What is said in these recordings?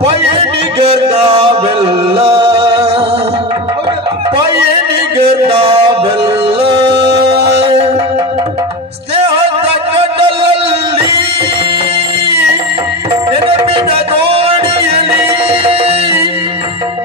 ಪಯಣಿಗರ ನಾವೆಲ್ಲ ಪಯಣಿಗರ ನಾವೆಲ್ಲ ಸ್ನೇಹದ ಕಡಲಲ್ಲಿ ನೆನಪಿನ ದೋಣಿಯಲಿ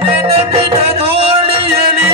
ನೆನಪಿನ ದೋಣಿಯಲಿ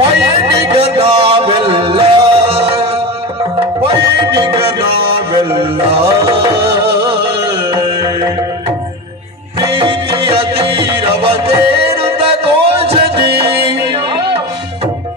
ಪಯಣಿಗರ ನಾವೆಲ್ಲ ಪಯಣಿಗರ ನಾವೆಲ್ಲ ಪ್ರೀತಿಯ ತೀರವ ಸೇರುತ್ತ ಘೋಷಣೆ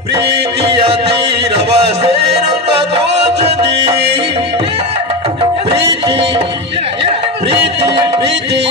ಪ್ರೀತಿಯ ತೀರವ ಸೇರುತ್ತ ಘೋಷಣೆ ಪ್ರೀತಿ ಪ್ರೀತಿ ಪ್ರೀತಿ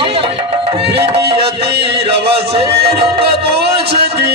ಪ್ರೀತಿಯ ತೀರವ ಸೇರುತ್ತ ಘೋಷಣೆ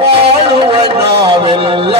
ಬಾಳುವ ನಾವೆಲ್ಲ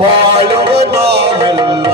ಬಾಳುವ ನಾವೆಲ್ಲ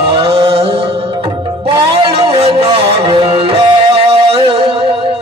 ಬಾಳುವ ನಾವೆಲ್ಲ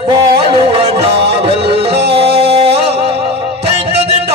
ಬಾಳುವ ನಾವೆಲ್ಲ ಚೈತನ್ಯದಿಂದ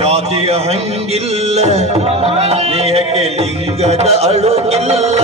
ಜಾತಿಯ ಹಂಗಿಲ್ಲ ಸ್ನೇಹಕ್ಕೆ ಲಿಂಗದ ಅಳುಗಿಲ್ಲ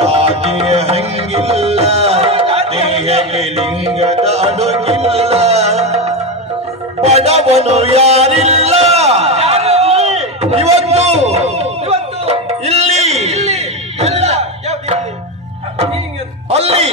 ಜಾತಿಯ ಹಂಗಿಲ್ಲ ಸ್ನೇಹಕ್ಕೆ ಲಿಂಗದ ಅಡುಗಿಲ್ಲ ಬಡವನು ಯಾರಿಲ್ಲ ಇವತ್ತು ಇಲ್ಲಿ ಅಲ್ಲಿ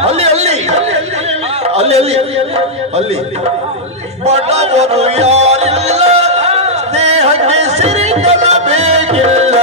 ಅಲ್ಲಿ ಅಲ್ಲಿ ಅಲ್ಲಿ ಅಲ್ಲಿ ಅಲ್ಲಿ ಬಡವನು ಯಾರಿಲ್ಲ ಸ್ನೇಹಕ್ಕೆ ಸಿರಿತನ ಬೇಕಿಲ್ಲ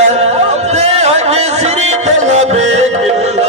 ಸ್ನೇಹಕ್ಕೆ ಸಿರಿತನ ಬೇಕಿಲ್ಲ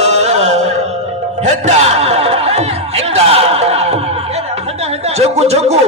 ಹೆಡ್ಡ ಹೆಡ್ಡ ಜಗ್ಗು ಜಗ್ಗು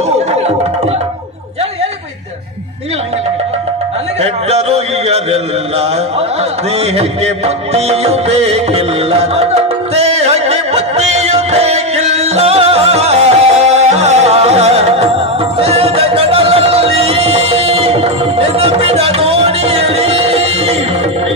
ಹೆಡ್ಡರು ಈಗದೆಲ್ಲ ಸ್ನೇಹಕ್ಕೆ ಬುದ್ಧಿಯು ಬೇಕಿಲ್ಲ ಸ್ನೇಹಕ್ಕೆ ಬುದ್ಧಿಯು ಬೇಕಿಲ್ಲ ಸ್ನೇಹದ ಕಡಲಲ್ಲಿ ನೆನಪಿನ ದೋಣಿಯಲಿ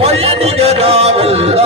ಪಯಣಿಗ ನಾವೆಲ್ಲ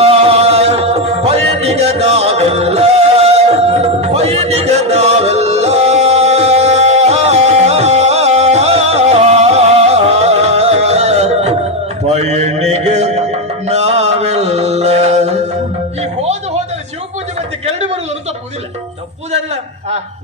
ಪಯಣಿಗ ನಾವೆಲ್ಲ ಪಯಣಿಗ ನಾವೆಲ್ಲ ಪಯಣಿಗ ನಾವೆಲ್ಲ ಈ ಹೋದಲ್ಲಿ ಶಿವಪೂಜೆ ಮತ್ತೆ ಕೆರಡಿ ಬರುವುದು ತಪ್ಪುವುದಿಲ್ಲ ತಪ್ಪುದಲ್ಲ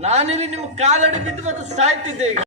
ನಾನಿಲ್ಲಿ ನಿಮ್ಮ ಕಾಲಡಿ ಬಿದ್ದು ಮತ್ತು ಸಾಯ್ತಿದ್ದೆ ಈಗ.